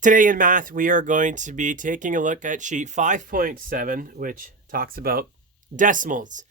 Today in math, we are going to be taking a look at sheet 5.7, which talks about decimals.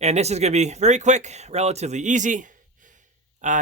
And this is going to be very quick, relatively easy.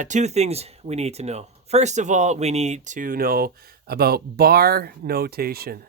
Two things we need to know. First of all, we need to know about bar notation.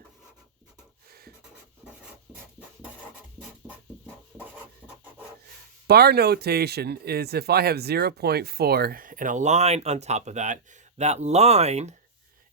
Bar notation is if I have 0.4 and a line on top of that, that line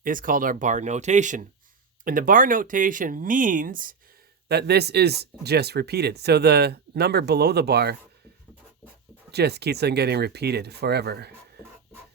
is called our bar notation. And the bar notation means that this is just repeated. So the number below the bar just keeps on getting repeated forever.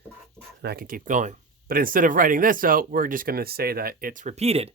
And I can keep going. But instead of writing this out, we're just going to say that it's repeated,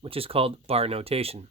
which is called bar notation.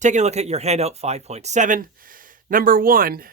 Taking a look at your handout 5.7. Number one,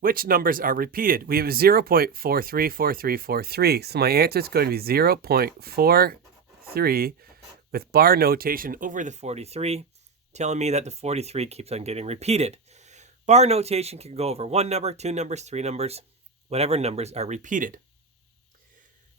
which numbers are repeated? We have 0.434343. So my answer is going to be 0.43 with bar notation over the 43, telling me that the 43 keeps on getting repeated. Bar notation can go over one number, two numbers, three numbers, whatever numbers are repeated.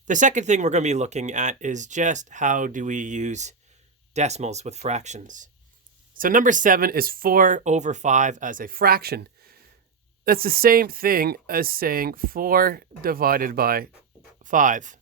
The second thing we're going to be looking at is just how do we use decimals with fractions. So number 7 is 4 over 5 as a fraction. That's the same thing as saying 4 divided by 5.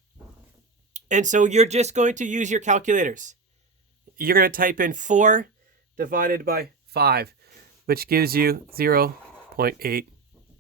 And so you're just going to use your calculators. You're going to type in 4 divided by 5, which gives you 0.8.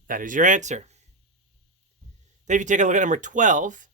That is your answer. Then if you take a look at number 12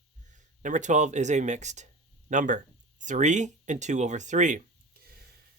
is a mixed number, 3 and 2 over 3.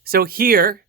So here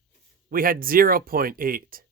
we had 0.8.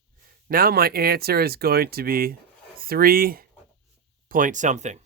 Now my answer is going to be 3 point something.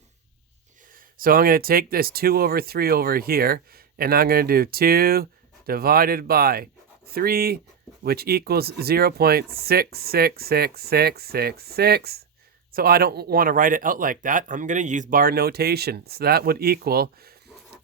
So I'm going to take this 2 over 3 over here, and I'm going to do 2 divided by 3, which equals 0.666666. So I don't want to write it out like that. I'm going to use bar notation. So that would equal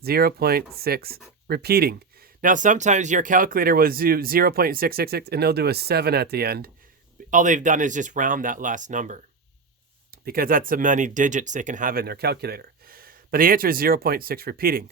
0.6 repeating. Now sometimes your calculator will do 0.666 and they'll do a 7 at the end. All they've done is just round that last number because that's the many digits they can have in their calculator. But the answer is 0.6 repeating.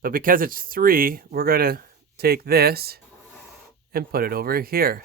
But because it's 3, we're going to take this and put it over here.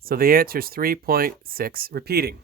So the answer is 3.6 repeating.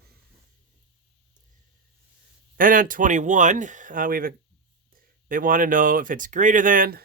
And on 21, they want to know if it's greater than,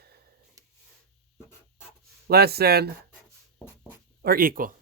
less than, or equal.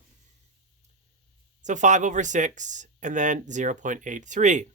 So 5 over 6, and then 0.83.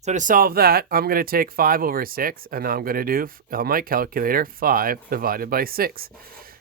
So to solve that, I'm going to take 5 over 6, and I'm going to do, on my calculator, 5 divided by 6.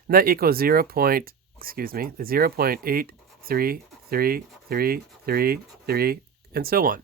And that equals 0.8333333, and so on.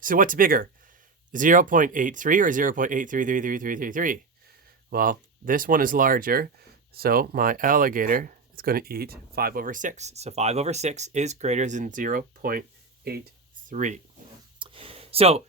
So what's bigger, 0.83 or 0.8333333? Well, this one is larger, so my alligator is going to eat 5 over 6. So 5 over 6 is greater than 0.83. So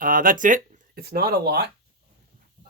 that's it. It's not a lot.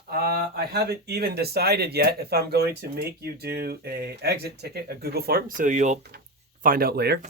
I haven't even decided yet if I'm going to make you do a exit ticket, a Google form, so you'll find out later.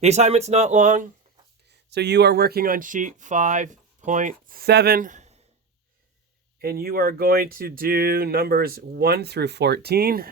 The assignment's not long. So you are working on sheet 5.7. And you are going to do numbers 1 through 14.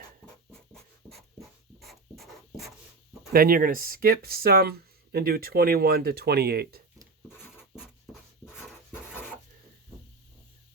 Then you're going to skip some and do 21 to 28.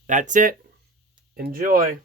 That's it. Enjoy.